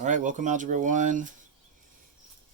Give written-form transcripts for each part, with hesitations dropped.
All right, welcome Algebra 1.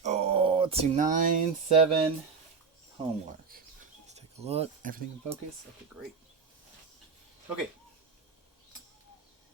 Oh, let's do 9, 7, homework. Let's take a look. Everything in focus? Okay, great. Okay.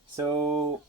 So,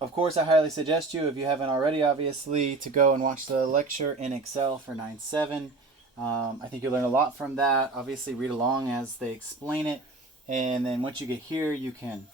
of course, I highly suggest you, if you haven't already, obviously, to go and watch the lecture in Excel for 9-7. I think you'll learn a lot from that. Obviously, read along as they explain it. And then once you get here, you can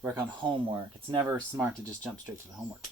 work on homework. It's never smart to just jump straight to the homework.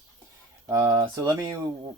So let me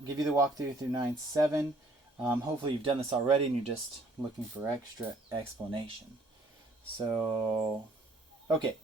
give you the walkthrough through 9-7. Hopefully you've done this already and you're just looking for extra explanation. So, okay.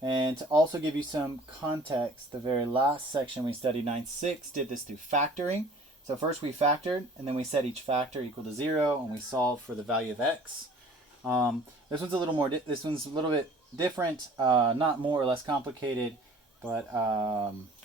And to also give you some context, the very last section we studied, 9-6, did this through factoring. So first we factored, and then we set each factor equal to 0, and we solved for the value of x. This one's a little bit different, not more or less complicated, but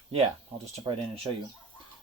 yeah, I'll just jump right in and show you.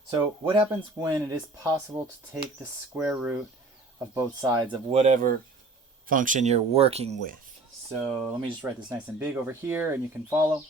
So what happens when it is possible to take the square root of both sides of whatever function you're working with? So let me just write this nice and big over here and you can follow.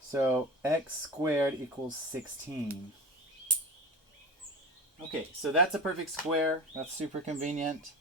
So x squared equals 16. Okay, so that's a perfect square. That's super convenient.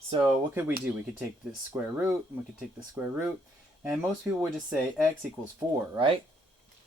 So what could we do? We could take the square root and we could take the square root. And most people would just say x equals 4, right?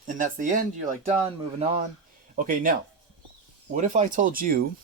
And that's the end. You're like, done, moving on. Okay, now, what if I told you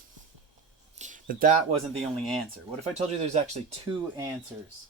that that wasn't the only answer? What if I told you there's actually two answers?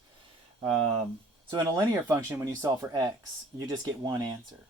So in a linear function, when you solve for x, you just get one answer.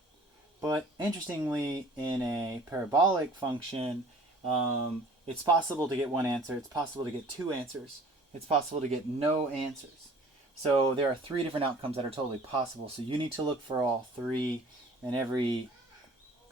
But interestingly, in a parabolic function, it's possible to get one answer. It's possible to get two answers. It's possible to get no answers. So there are three different outcomes that are totally possible. So you need to look for all three in every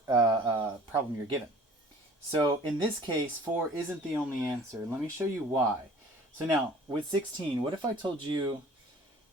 problem you're given. So in this case, 4 isn't the only answer. Let me show you why. So now, with 16, what if I told you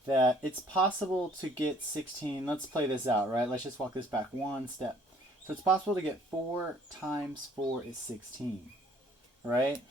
that it's possible to get 16? Let's play this out, right? Let's just walk this back one step. So it's possible to get 4 times 4 is 16, right?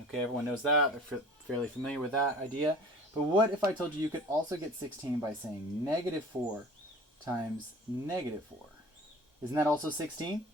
Okay, everyone knows that. They're fairly familiar with that idea. But what if I told you you could also get 16 by saying negative 4 times negative 4? Isn't that also 16?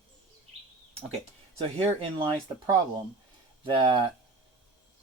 Okay, so herein lies the problem that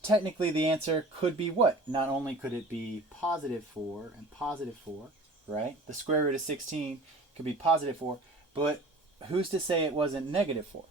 technically the answer could be what? Not only could it be positive 4 and positive 4, right? The square root of 16 could be positive 4, but who's to say it wasn't negative 4?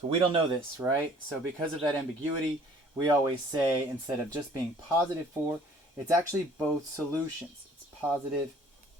So we don't know this, right? So because of that ambiguity, we always say instead of just being positive 4, it's actually both solutions. It's positive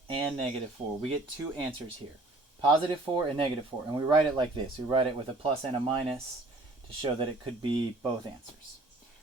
and negative 4. We get two answers here. Positive 4 and negative 4. And we write it like this. We write it with a plus and a minus to show that it could be both answers.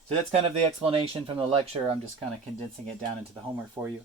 So that's kind of the explanation from the lecture. I'm just kind of condensing it down into the homework for you.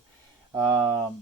So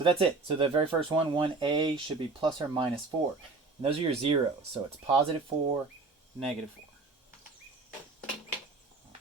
that's it. So the very first one, 1a, should be plus or minus 4. And those are your zeros. So it's positive 4, negative 4.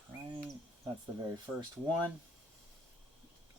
All right. That's the very first one.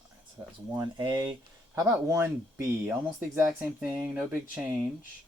All right, so that was 1a. How about 1b? Almost the exact same thing, no big change.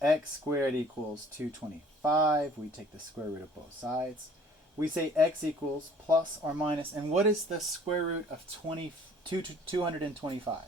X squared equals 225. We take the square root of both sides. We say x equals plus or minus. And what is the square root of 225?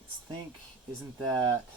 Let's think. Isn't that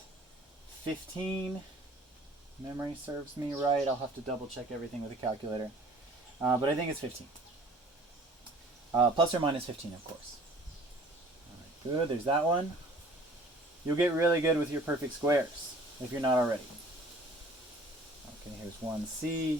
15? Memory serves me right. I'll have to double check everything with a calculator. But I think it's 15. Plus or minus 15, of course. Good, there's that one. You'll get really good with your perfect squares if you're not already. Okay, here's 1c.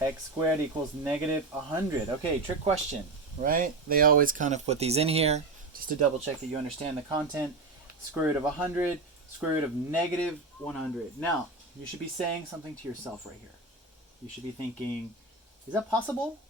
X squared equals negative 100. Okay, trick question, right? They always kind of put these in here just to double check that you understand the content. Square root of 100, square root of negative 100. Now, you should be saying something to yourself right here. You should be thinking, is that possible?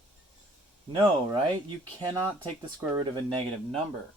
No, right? You cannot take the square root of a negative number.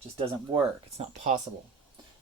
Just doesn't work. It's not possible.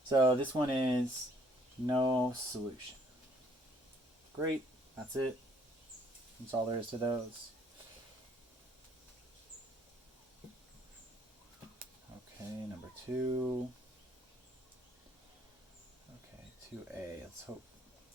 So this one is no solution. Great. That's it. That's all there is to those. Okay, number 2. Okay, 2a. Let's hope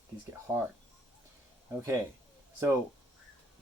these get hard. Okay, so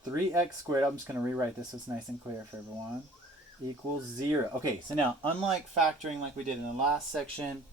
3x squared, I'm just going to rewrite this so it's nice and clear for everyone, equals 0. Okay, so now, unlike factoring like we did in the last section,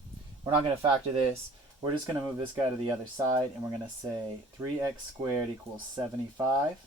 we're not going to factor this. we're just going to move this guy to the other side, and we're going to say 3x squared equals 75.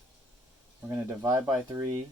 We're going to divide by 3.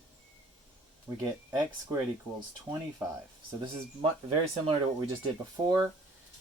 We get x squared equals 25. So this is very similar to what we just did before.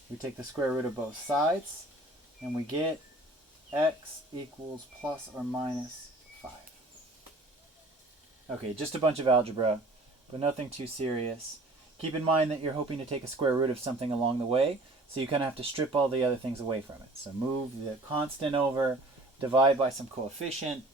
We take the square root of both sides, and we get x equals plus or minus 5. Okay, just a bunch of algebra, but nothing too serious. Keep in mind that you're hoping to take a square root of something along the way, so you kind of have to strip all the other things away from it. So move the constant over, divide by some coefficient,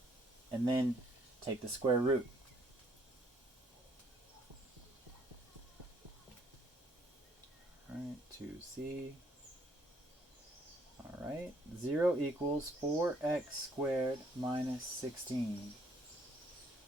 and then take the square root. Alright, 2c. Alright, 0 equals 4x squared minus 16.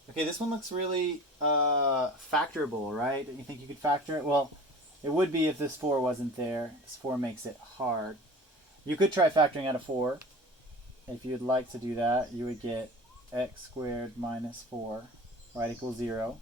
Okay, this one looks really factorable, right? Don't you think you could factor it? Well, it would be if this 4 wasn't there. This 4 makes it hard. You could try factoring out a 4. If you'd like to do that, you would get x squared minus 4, right, equals 0.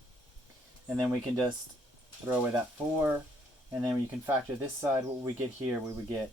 And then we can just throw away that 4. And then you can factor this side. What would we get here? We would get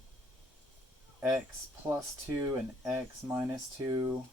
x plus 2 and x minus 2.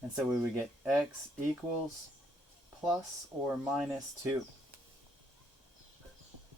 And so we would get x equals plus or minus 2.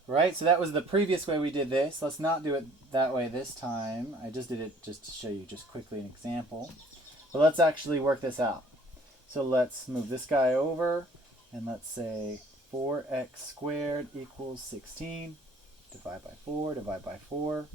Right? So that was the previous way we did this. Let's not do it that way this time. I just did it just to show you just quickly an example. But let's actually work this out. So let's move this guy over, and let's say 4x squared equals 16. Divide by 4, divide by 4.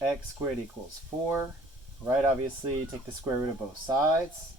X squared equals 4. Right? Obviously, take the square root of both sides.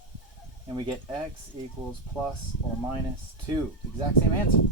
And we get x equals plus or minus 2. Exact same answer.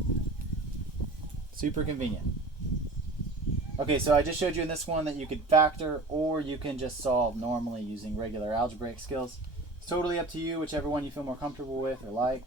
Super convenient. Okay, so I just showed you in this one that you could factor, or you can just solve normally using regular algebraic skills. It's totally up to you, whichever one you feel more comfortable with or like.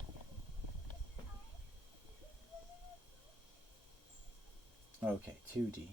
Okay, 2D.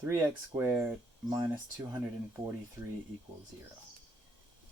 3x squared minus 243 equals 0.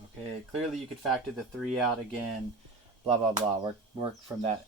Okay, clearly you could factor the 3 out again, blah, blah, blah. Work from that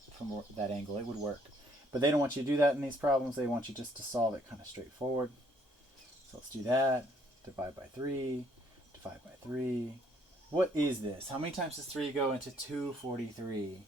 angle. It would work. But they don't want you to do that in these problems. They want you just to solve it kind of straightforward. So let's do that. Divide by 3. Divide by 3. What is this? How many times does 3 go into 243?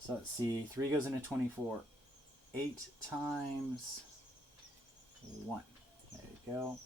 So let's see. 3 goes into 24. 8 times 1. There you go.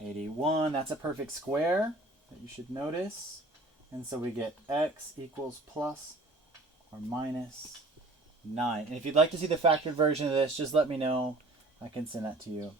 81. That's a perfect square that you should notice. And so we get x equals plus or minus 9. And if you'd like to see the factored version of this, just let me know. I can send that to you.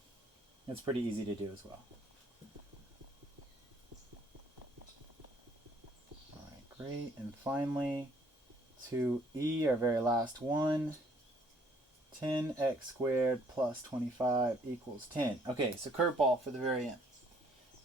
It's pretty easy to do as well. Alright, great. And finally, 2e, our very last one. 10x squared plus 25 equals 10. Okay, so curveball for the very end.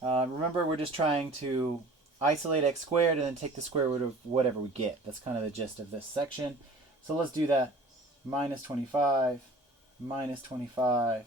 Remember, we're just trying to isolate x squared and then take the square root of whatever we get. That's kind of the gist of this section. So let's do that. Minus 25, minus 25,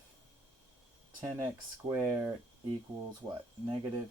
10x squared equals what? Negative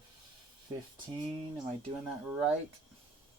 15. Am I doing that right?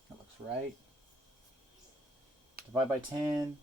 That looks right. Divide by 10.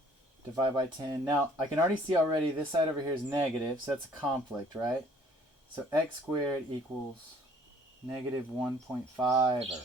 Divide by 10. Now, I can already see already this side over here is negative, so that's a conflict, right? So x squared equals negative 1.5 or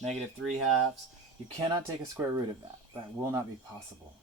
negative 3/2. You cannot take a square root of that. That will not be possible.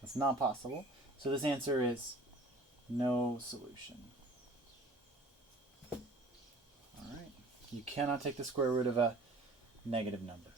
That's not possible. So this answer is no solution. All right. You cannot take the square root of a negative number.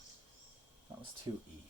That was 2e.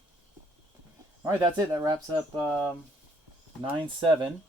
All right, that's it. That wraps up 9-7.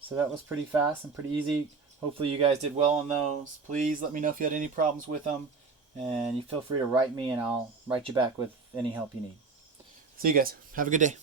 So that was pretty fast and pretty easy. Hopefully you guys did well on those. Please let me know if you had any problems with them. And you feel free to write me, and I'll write you back with any help you need. See you guys. Have a good day.